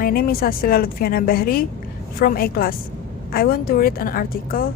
My name is Hasila Lutfiana Bahri from A class. I want to read an article,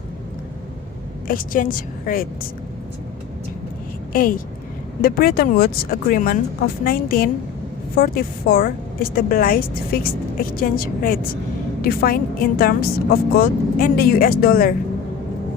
Exchange Rates. A. The Bretton Woods Agreement of 1944 established fixed exchange rates defined in terms of gold and the US dollar.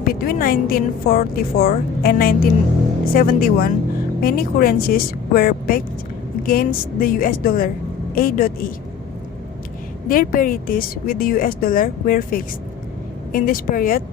Between 1944 and 1971, many currencies were pegged against the US dollar, A.E. Their parities with the US dollar were fixed. In this period,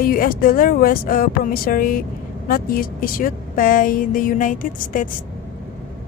a US dollar was a promissory note issued by the United States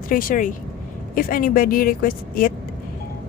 Treasury. If anybody requested it,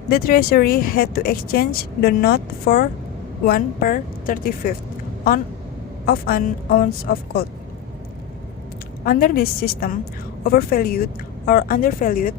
the Treasury had to exchange the note for 1 per 35th of an ounce of gold. Under this system, overvalued or undervalued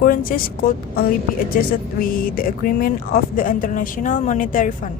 currencies could only be adjusted with the agreement of the International Monetary Fund.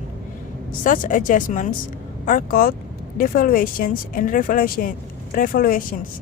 Such adjustments are called devaluations and revaluations.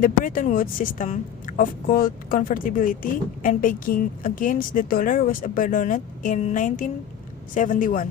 The Bretton Woods system of gold convertibility and pegging against the dollar was abandoned in 1971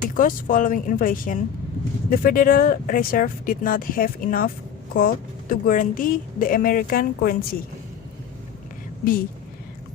because following inflation, the Federal Reserve did not have enough gold to guarantee the American currency. B.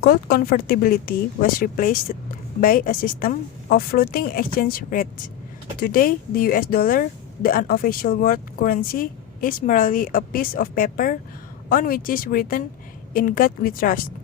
Gold convertibility was replaced by a system of floating exchange rates. Today, the US dollar, the unofficial world currency, is merely a piece of paper on which is written "In God we trust."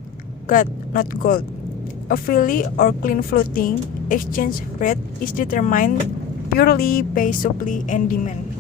God, not gold. A freely or clean floating exchange rate is determined purely by supply and demand.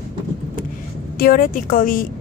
Theoretically,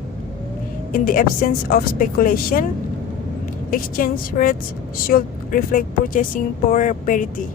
in the absence of speculation, exchange rates should reflect purchasing power parity.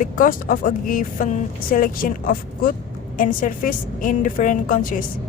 The cost of a given selection of goods and service in different countries.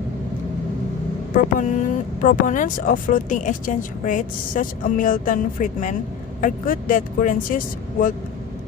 Proponents of floating exchange rates, such as Milton Friedman, argued that currencies would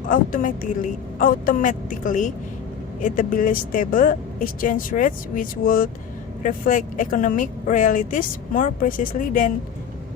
automatically establish stable exchange rates which would reflect economic realities more precisely than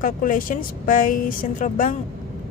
calculations by central bank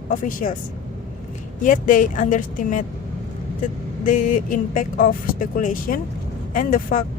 officials. Yet they underestimated the impact of speculation and the fact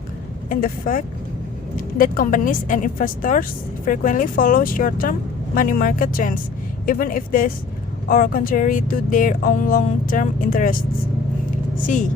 that companies and investors frequently follow short-term money market trends, even if these are contrary to their own long-term interests. C.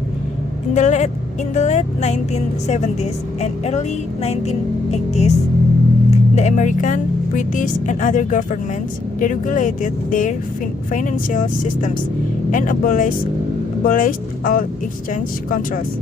In the late 1970s and early 1980s, the American, British, and other governments deregulated their financial systems and abolished all exchange controls.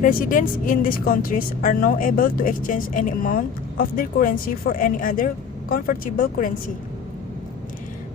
Residents in these countries are now able to exchange any amount of their currency for any other convertible currency.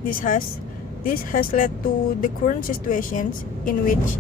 This has led to the current situations in which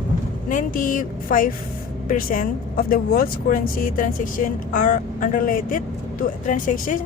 95% of the world's currency transactions are unrelated to transactions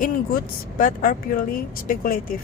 in goods but are purely speculative.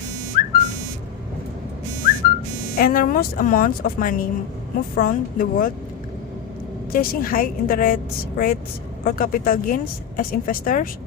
Enormous amounts of money move around the world, chasing high interest rates or capital gains as investors,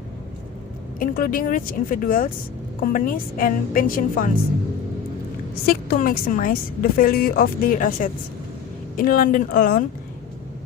including rich individuals, companies, and pension funds, seek to maximize the value of their assets. In London alone,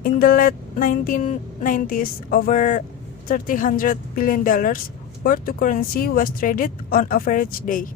in the late 1990s, over $300 billion worth of currency was traded on average day,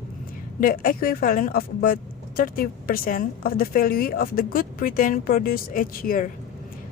the equivalent of about 30% of the value of the goods Britain produced each year.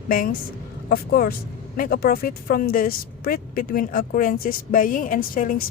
Banks, of course, make a profit from the spread between a currency's buying and selling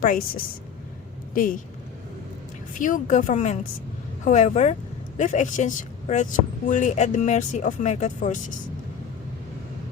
prices. D. Few governments, however, leave exchange rates wholly at the mercy of market forces.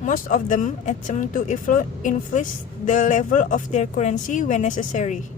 Most of them attempt to influence the level of their currency when necessary.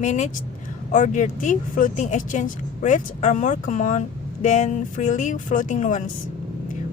Managed or dirty floating exchange rates are more common than freely floating ones.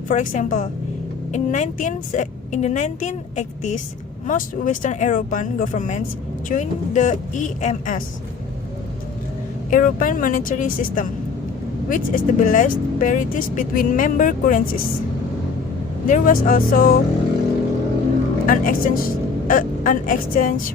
For example, in the 1980s, most Western European governments joined the EMS, European Monetary System, which stabilized parities between member currencies. There was also an exchange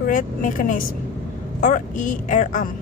rate mechanism, or ERM.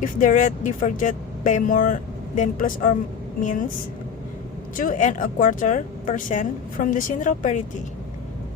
If the rate diverged by more than plus or minus 2.25% from the central parity.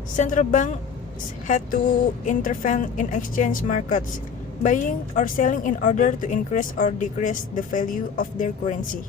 Central banks had to intervene in exchange markets, buying or selling in order to increase or decrease the value of their currency.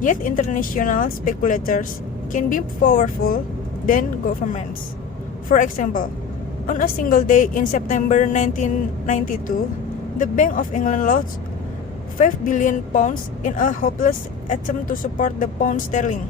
Yet international speculators can be powerful than governments. For example, on a single day in September 1992, the Bank of England lost £5 billion in a hopeless attempt to support the pound sterling.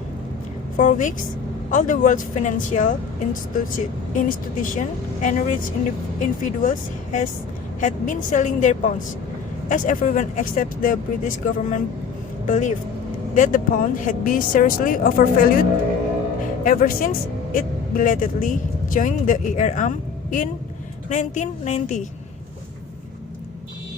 For weeks, all the world's financial institutions and rich individuals had been selling their pounds, as everyone except the British government believed that the pound had been seriously overvalued ever since it belatedly joined the ERM in 1990.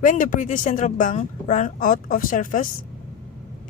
When the British Central Bank ran out of service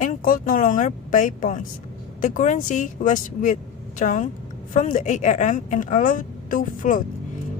and could no longer buy pounds, the currency was withdrawn from the ERM and allowed to float,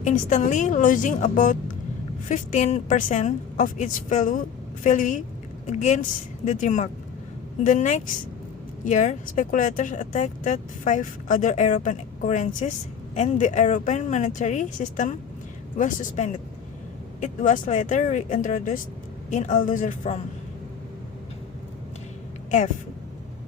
instantly losing about 15% of its value against the D-mark. The next year, speculators attacked 5 other European currencies, and the European monetary system was suspended. It was later reintroduced in a looser form.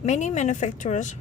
Many manufacturers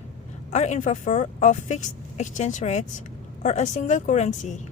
are in favor of fixed exchange rates or a single currency,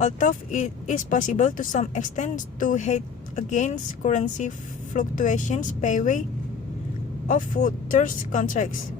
although it is possible to some extent to hedge against currency fluctuations by way of futures contracts.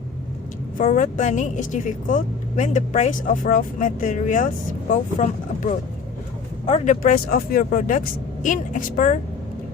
Forward planning is difficult when the price of raw materials bought from abroad, or the price of your products in export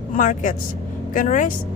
markets can rise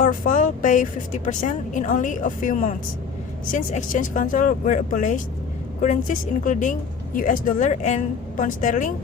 or fall by 50% in only a few months. Since exchange control were abolished, currencies including US dollar and pound sterling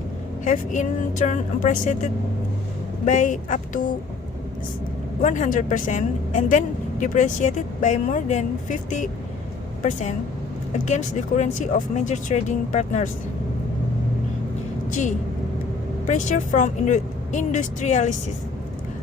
have in turn appreciated by up to 100% and then depreciated by more than 50% against the currency of major trading partners. Pressure from industrialists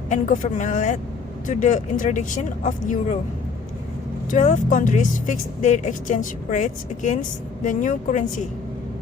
and government led to the introduction of the euro. 12 countries fixed their exchange rates against the new currency,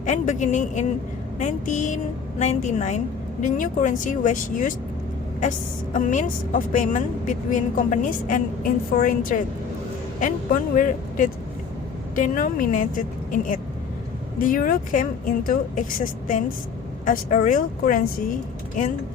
and beginning in 1999, the new currency was used as a means of payment between companies and in foreign trade, and bonds were denominated in it. The euro came into existence as a real currency in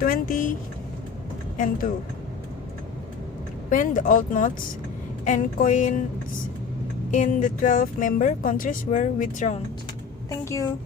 2002, when the old notes and coins in the 12 member countries were withdrawn. Thank you.